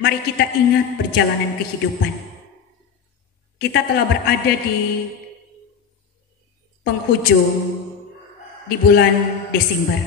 Mari kita ingat perjalanan kehidupan. Kita telah berada di penghujung di bulan Desember.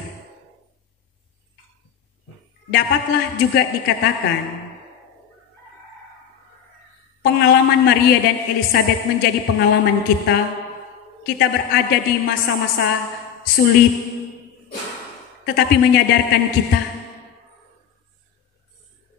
Dapatlah juga dikatakan pengalaman Maria dan Elizabeth menjadi pengalaman kita. Kita berada di masa-masa sulit, tetapi menyadarkan kita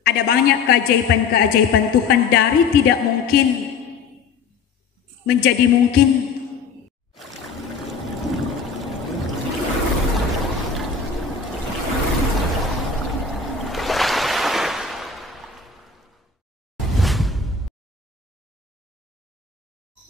ada banyak keajaiban-keajaiban Tuhan dari tidak mungkin menjadi mungkin.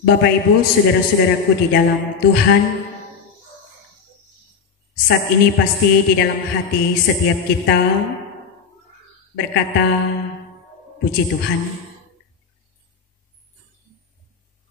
Bapak Ibu, saudara-saudaraku di dalam Tuhan, saat ini pasti di dalam hati setiap kita berkata, puji Tuhan.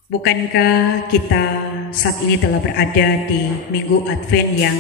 Bukankah kita saat ini telah berada di Minggu Advent yang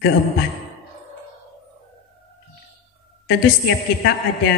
keempat? Tentu setiap kita ada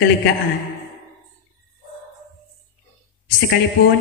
kelegaan. Sekalipun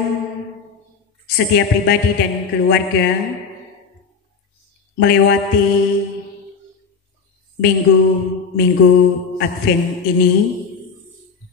setiap pribadi dan keluarga melewati minggu Advent ini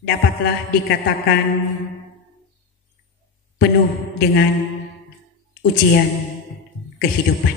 dapatlah dikatakan penuh dengan ujian kehidupan.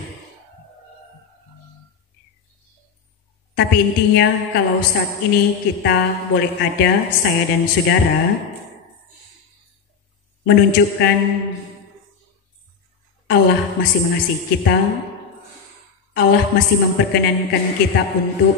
Tapi intinya kalau saat ini kita boleh ada, saya dan saudara, menunjukkan Allah masih mengasihi kita. Allah masih memperkenankan kita untuk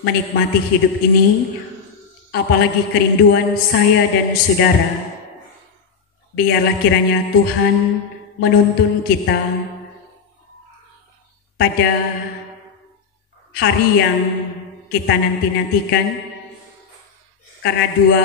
menikmati hidup ini, apalagi kerinduan saya dan saudara. Biarlah kiranya Tuhan menuntun kita pada hari yang kita nanti-nantikan, karena dua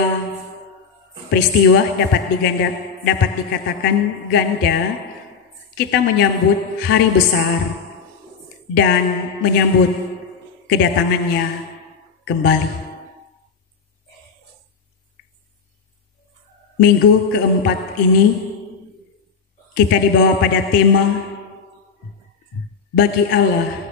peristiwa dapat dikatakan ganda. Kita menyambut hari besar dan menyambut kedatangannya kembali. Minggu keempat ini kita dibawa pada tema bagi Allah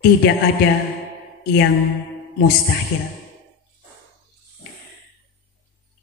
tidak ada yang mustahil.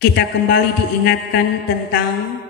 Kita kembali diingatkan tentang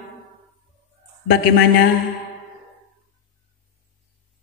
bagaimana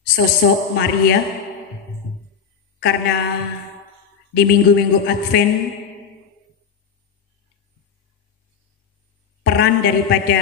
sosok Maria, karena di minggu-minggu Advent peran daripada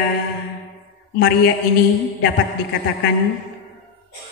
Maria ini dapat dikatakan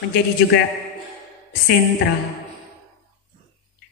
menjadi juga sentral,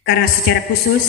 karena secara khusus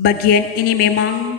bagian ini memang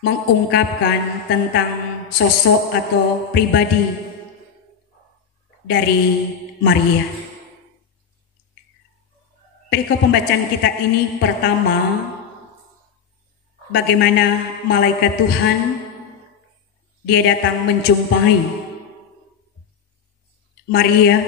mengungkapkan tentang sosok atau pribadi dari Maria. Perikop pembacaan kita ini pertama, bagaimana malaikat Tuhan dia datang menjumpai Maria,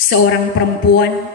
seorang perempuan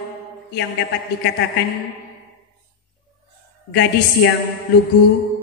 yang dapat dikatakan gadis yang lugu,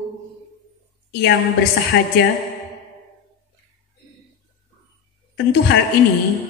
yang bersahaja. Tentu hal ini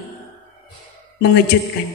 mengejutkan.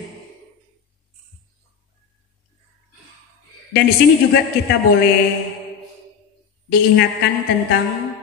Dan di sini juga kita boleh diingatkan tentang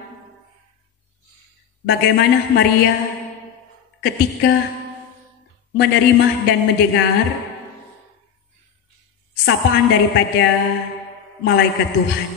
bagaimana Maria ketika menerima dan mendengar sapaan daripada malaikat Tuhan,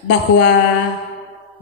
bahwa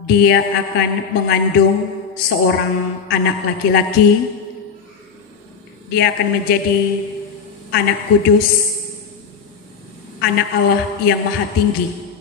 dia akan mengandung seorang anak laki-laki. Dia akan menjadi anak kudus, anak Allah yang maha tinggi.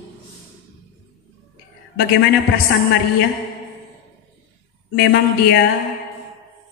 Bagaimana perasaan Maria? Memang dia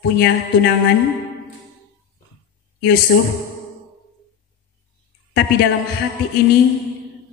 punya tunangan Yusuf, tapi dalam hati ini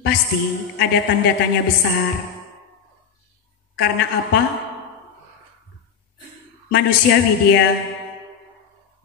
pasti ada tanda tanya besar. Karena apa? Manusiawi dia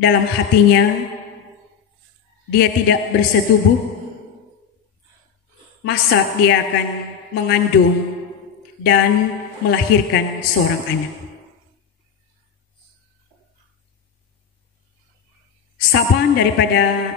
dalam hatinya dia tidak bersetubuh, masa dia akan mengandung dan melahirkan seorang anak. Sapaan daripada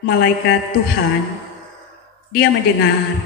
malaikat Tuhan, dia mendengar,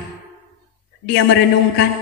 dia merenungkan,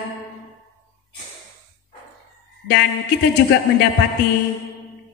dan kita juga mendapati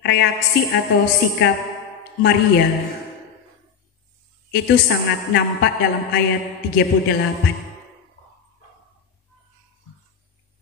reaksi atau sikap Maria. Itu sangat nampak dalam ayat 38.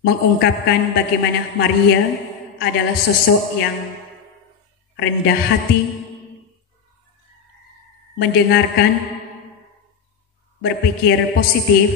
Mengungkapkan bagaimana Maria adalah sosok yang rendah hati, mendengarkan, berpikir positif,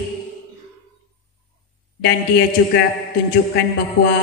dan dia juga tunjukkan bahwa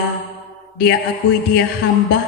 dia akui dia hamba,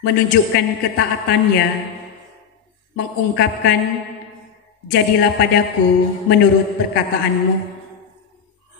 menunjukkan ketaatannya, mengungkapkan, jadilah padaku menurut perkataanmu.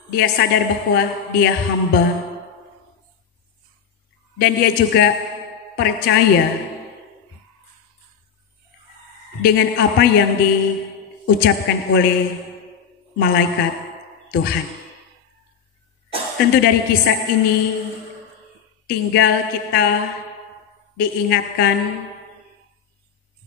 Dia sadar bahwa dia hamba, dan dia juga percaya dengan apa yang diucapkan oleh malaikat Tuhan. Tentu dari kisah ini tinggal kita diingatkan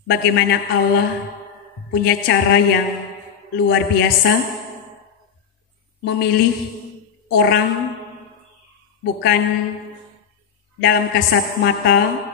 bagaimana Allah punya cara yang luar biasa memilih orang bukan dalam kasat mata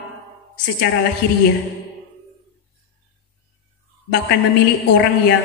secara lahiriah, bahkan memilih orang yang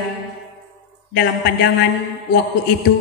dalam pandangan waktu itu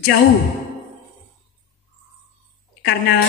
jauh. Karena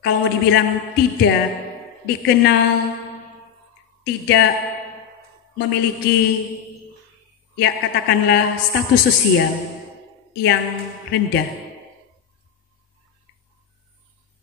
kalau mau dibilang tidak dikenal, tidak memiliki, ya katakanlah, status sosial yang rendah.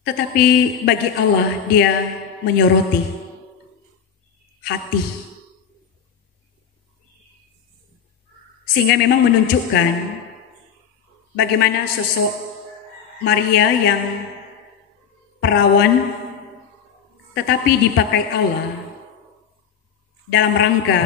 Tetapi bagi Allah dia menyoroti hati, sehingga memang menunjukkan bagaimana sosok Maria yang perawan tetapi dipakai Allah dalam rangka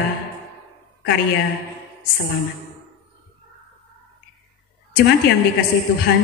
karya selamat. Jemaat yang dikasihi Tuhan,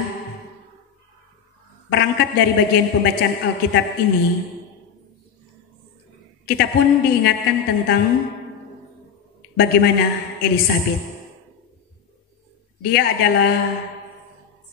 berangkat dari bagian pembacaan Alkitab ini, kita pun diingatkan tentang bagaimana Elisabet. Dia adalah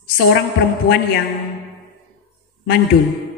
seorang perempuan yang mandul.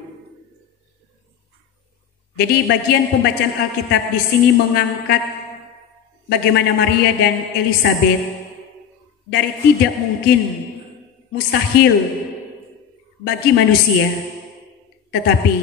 Jadi bagian pembacaan Alkitab di sini mengangkat bagaimana Maria dan Elisabet dari tidak mungkin, mustahil bagi manusia, tetapi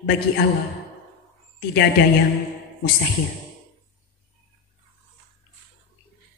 bagi Allah tidak ada yang mustahil.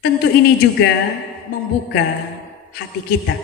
Tentu ini juga membuka hati kita,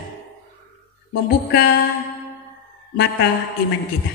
membuka mata iman kita.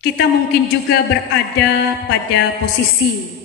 Kita mungkin juga berada pada posisi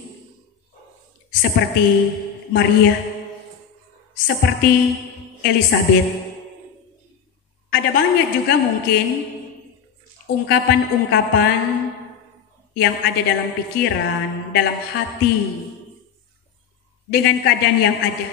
seperti Maria, seperti Elisabet. Ada banyak juga mungkin ungkapan-ungkapan yang ada dalam pikiran, dalam hati, dengan keadaan yang ada.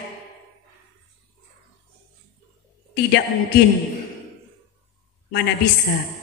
Tidak mungkin, mana bisa.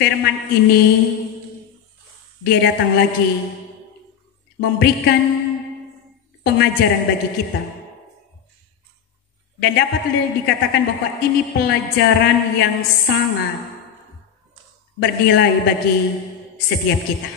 Firman ini dia datang lagi memberikan pengajaran bagi kita. Dan dapat dikatakan bahwa ini pelajaran yang sangat bernilai bagi setiap kita.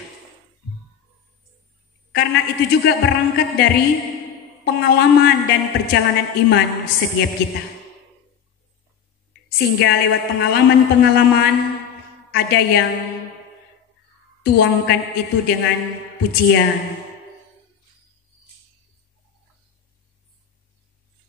Karena itu juga berangkat dari pengalaman dan perjalanan iman setiap kita. Sehingga lewat pengalaman-pengalaman ada yang tuangkan itu dengan pujian.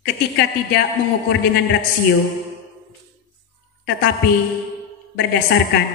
Ketika tidak mengukur dengan rasio, tetapi berdasarkan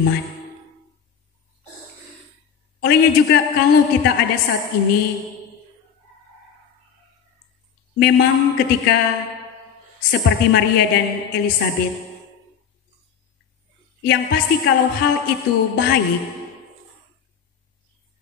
iman. Olehnya juga kalau kita ada saat ini, memang ketika seperti Maria dan Elisabet, Yang pasti kalau hal itu baik,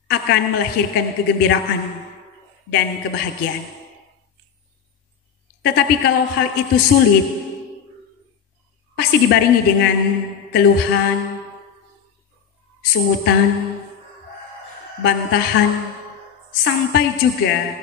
akan melahirkan kegembiraan dan kebahagiaan. Tetapi kalau hal itu sulit, pasti dibarengi dengan keluhan, sungutan, bantahan, sampai juga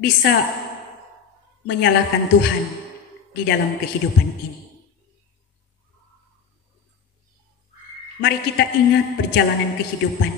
bisa menyalahkan Tuhan di dalam kehidupan ini. Mari kita ingat perjalanan kehidupan.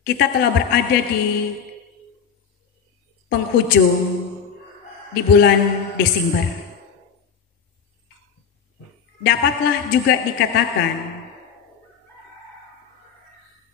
Kita telah berada di penghujung di bulan Desember. Dapatlah juga dikatakan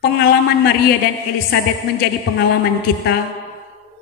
pengalaman Maria dan Elizabeth menjadi pengalaman kita.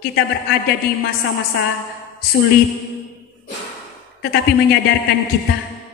Kita berada di masa-masa sulit, tetapi menyadarkan kita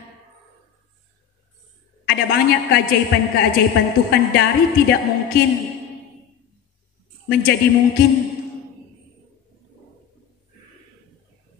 ada banyak keajaiban-keajaiban Tuhan dari tidak mungkin menjadi mungkin,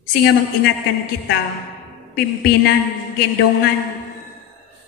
sehingga mengingatkan kita pimpinan, gendongan,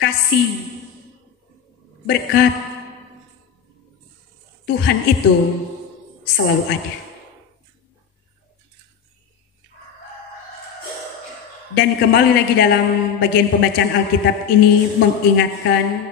kasih, berkat Tuhan itu selalu ada. Dan kembali lagi dalam bagian pembacaan Alkitab ini mengingatkan,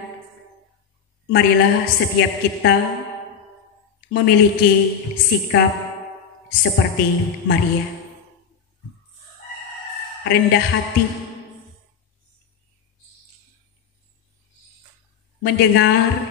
marilah setiap kita memiliki sikap seperti Maria. Rendah hati, mendengar,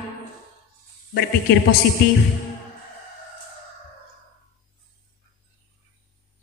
berpikir positif,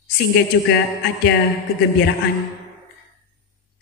sehingga juga ada kegembiraan.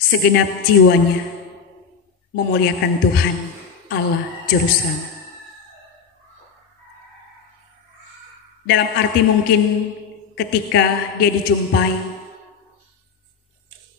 Segenap jiwanya memuliakan Tuhan Allah Juru Selamat. Dalam arti mungkin ketika dia dijumpai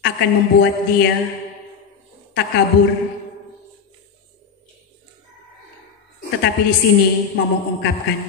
akan membuat dia takabur, tetapi di sini mau mengungkapkan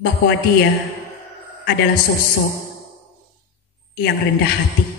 bahwa dia adalah sosok yang rendah hati.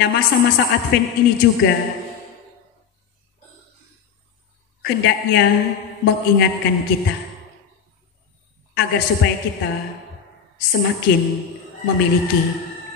Nah, masa-masa Advent ini juga hendaknya mengingatkan kita agar supaya kita semakin memiliki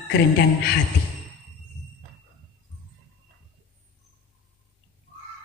kerendahan hati,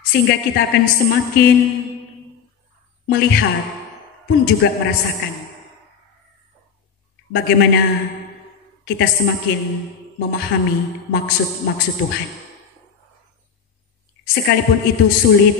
sehingga kita akan semakin melihat pun juga merasakan bagaimana kita semakin memahami maksud-maksud Tuhan. Sekalipun itu sulit,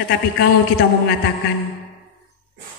tetapi kalau kita mau mengatakan,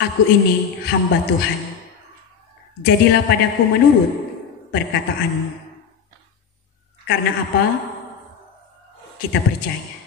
aku ini hamba Tuhan, jadilah padaku menurut perkataanmu. Karena apa? Kita percaya.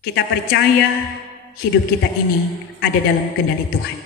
Kita percaya hidup kita ini ada dalam kendali Tuhan.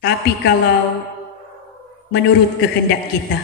Tapi kalau menurut kehendak kita,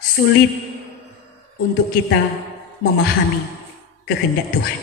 sulit untuk kita memahami kehendak Tuhan.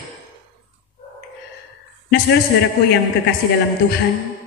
Nah, saudara-saudaraku yang kekasih dalam Tuhan,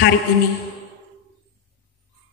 hari ini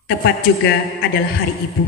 tepat juga adalah hari Ibu.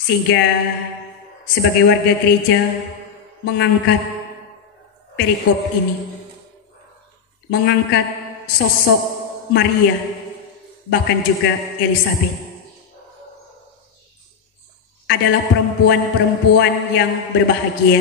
Sehingga sebagai warga gereja mengangkat perikop ini, mengangkat sosok Maria, bahkan juga Elizabeth, adalah perempuan-perempuan yang berbahagia,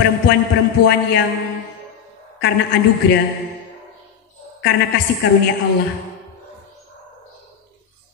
perempuan-perempuan yang karena anugerah, karena kasih karunia Allah.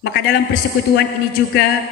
Maka dalam persekutuan ini juga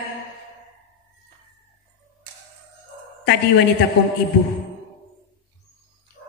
tadi wanita kaum ibu,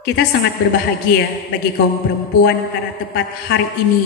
kita sangat berbahagia bagi kaum perempuan karena tepat hari ini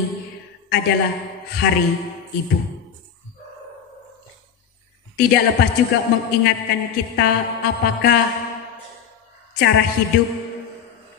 adalah hari ibu. Tidak lepas juga mengingatkan kita apakah cara hidup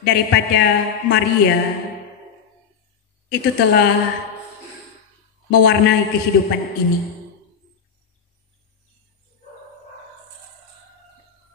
daripada Maria itu telah mewarnai kehidupan ini.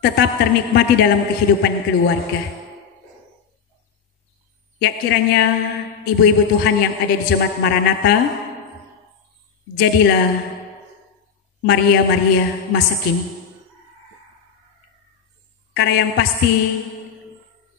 Tetap ternikmati dalam kehidupan keluarga. Ya, kiranya ibu-ibu Tuhan yang ada di Jemaat Maranatha Jadilah Maria-Maria masa kini. Karena yang pasti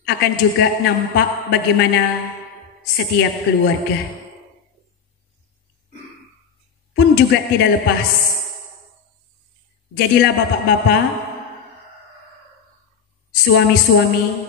akan juga nampak bagaimana setiap keluarga pun juga tidak lepas. Jadilah bapak-bapak, suami-suami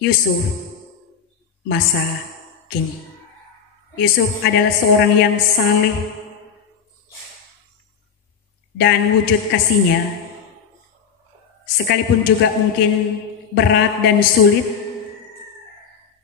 Yusuf masa kini. Yusuf adalah seorang yang saleh, dan wujud kasihnya sekalipun juga mungkin berat dan sulit,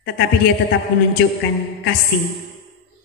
tetapi dia tetap menunjukkan kasih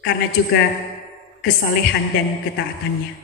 karena juga kesalehan dan ketaatannya.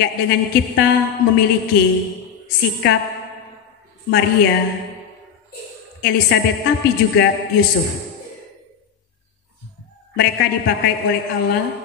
Ya, dengan kita memiliki sikap Maria, Elizabeth, tapi juga Yusuf, mereka dipakai oleh Allah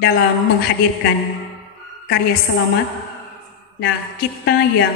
dalam menghadirkan karya selamat. Nah, kita yang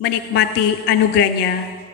menikmati anugerahnya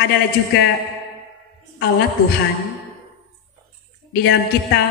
adalah juga Allah Tuhan di dalam kita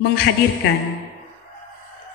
menghadirkan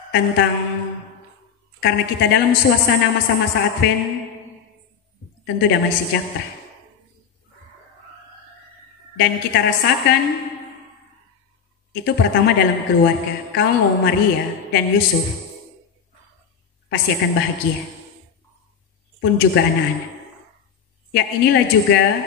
tentang, karena kita dalam suasana masa-masa Advent, tentu damai sejahtera. Dan kita rasakan itu pertama dalam keluarga. Kalau Maria dan Yusuf pasti akan bahagia, pun juga anak-anak. Ya, inilah juga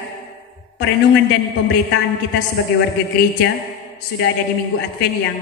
perenungan dan pemberitaan kita sebagai warga gereja. Sudah ada di Minggu Advent yang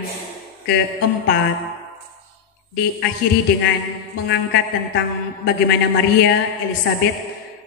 keempat, diakhiri dengan mengangkat tentang bagaimana Maria, Elizabeth,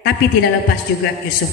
tapi tidak lepas juga Yusuf.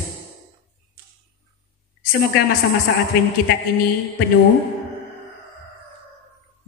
Semoga masa-masa Advent kita ini penuh,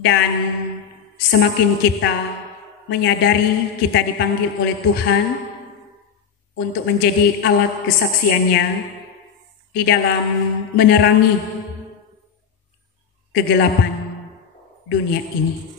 dan semakin kita menyadari kita dipanggil oleh Tuhan untuk menjadi alat kesaksiannya di dalam menerangi kegelapan dunia ini.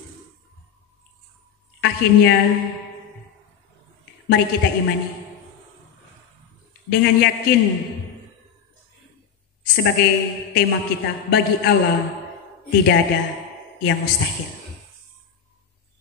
Akhirnya, mari kita imani dengan yakin sebagai tema kita, bagi Allah tidak ada yang mustahil.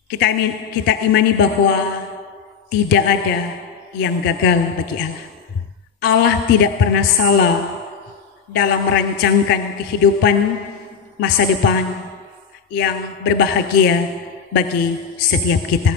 Kita imani bahwa tidak ada yang gagal bagi Allah. Allah tidak pernah salah dalam merancangkan kehidupan masa depan yang berbahagia bagi setiap kita.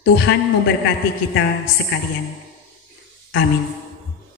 Tuhan memberkati kita sekalian. Amin.